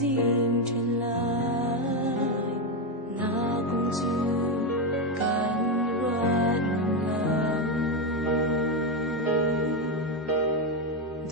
dinh truyền lại na công chúa cần ruột lòng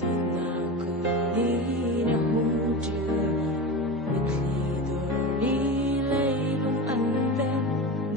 đôi na cứ đi na hung chưa biết khi đôi đi lấy không ăn bên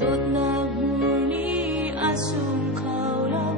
đôi na buồn đi asum khao lao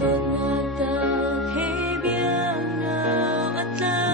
đôi na ta hề biếng nào ắt la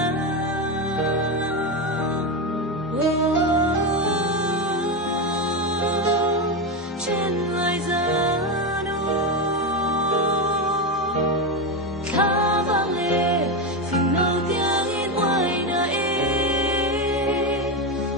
trên ngoài giá khá vang lệ phiền nào tiếng yên ngoài na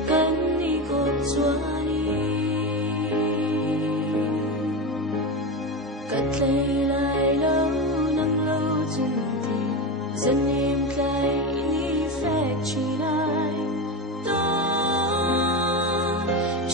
cần đi cột xóa đi cất lấy lại lâu nắng lâu chung thì dần im lại ý phép chỉ lại đó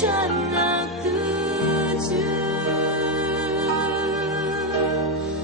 chân lạc tư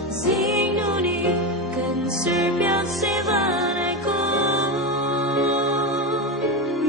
dinh nu đi cần sự biếng sẽ vào này con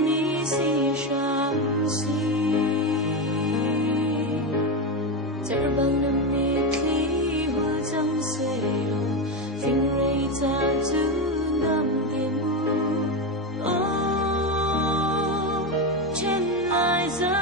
mi si sham si terbang na mikli hu chẳng sẽ lòng phình rây ta giữ nằm tiền mu trên lại giá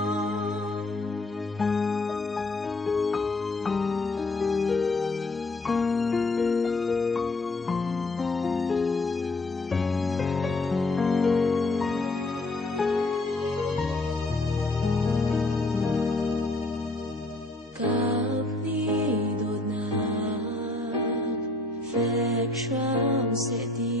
Tram sẽ đi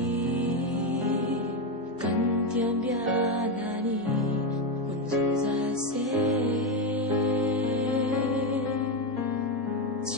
cần tiêm bia nani muốn dùng ra sẽ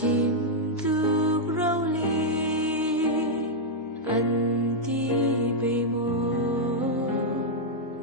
chimtuk rau ly ăn ti bê mô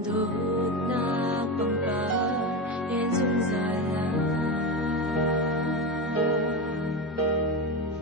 đốt na bằng ba yên dùng ra la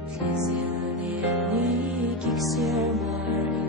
khi riêng đêm đi kích xe mari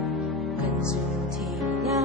cần dùng thì na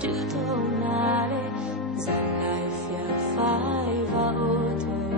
chữ thâu na lệ dàn lại phía phai và ô thâu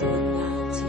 đốt na thì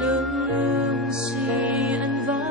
lưng lưng suy ăn vã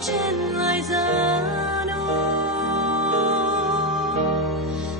trên ngoài giá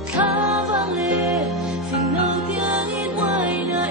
khá vang lệ phiền nào tiếng yên ngoài na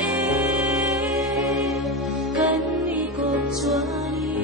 cần đi cột xóa đi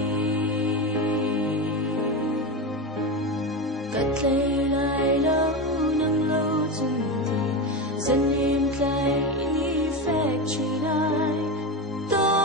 cất lấy lại lâu nắng lâu chung thì dần im lại ý phép chỉ lại đó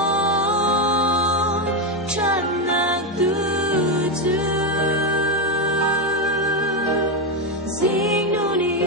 chân lạc tư dinh nu đi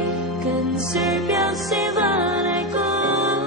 cần sự biếng sẽ vào này con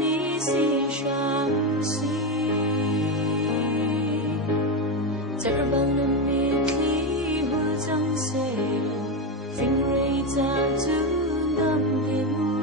mi si sham si terbang na mikli hu chẳng sẽ lòng phình rây ta giữ nằm tiền mu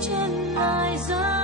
trên lại giá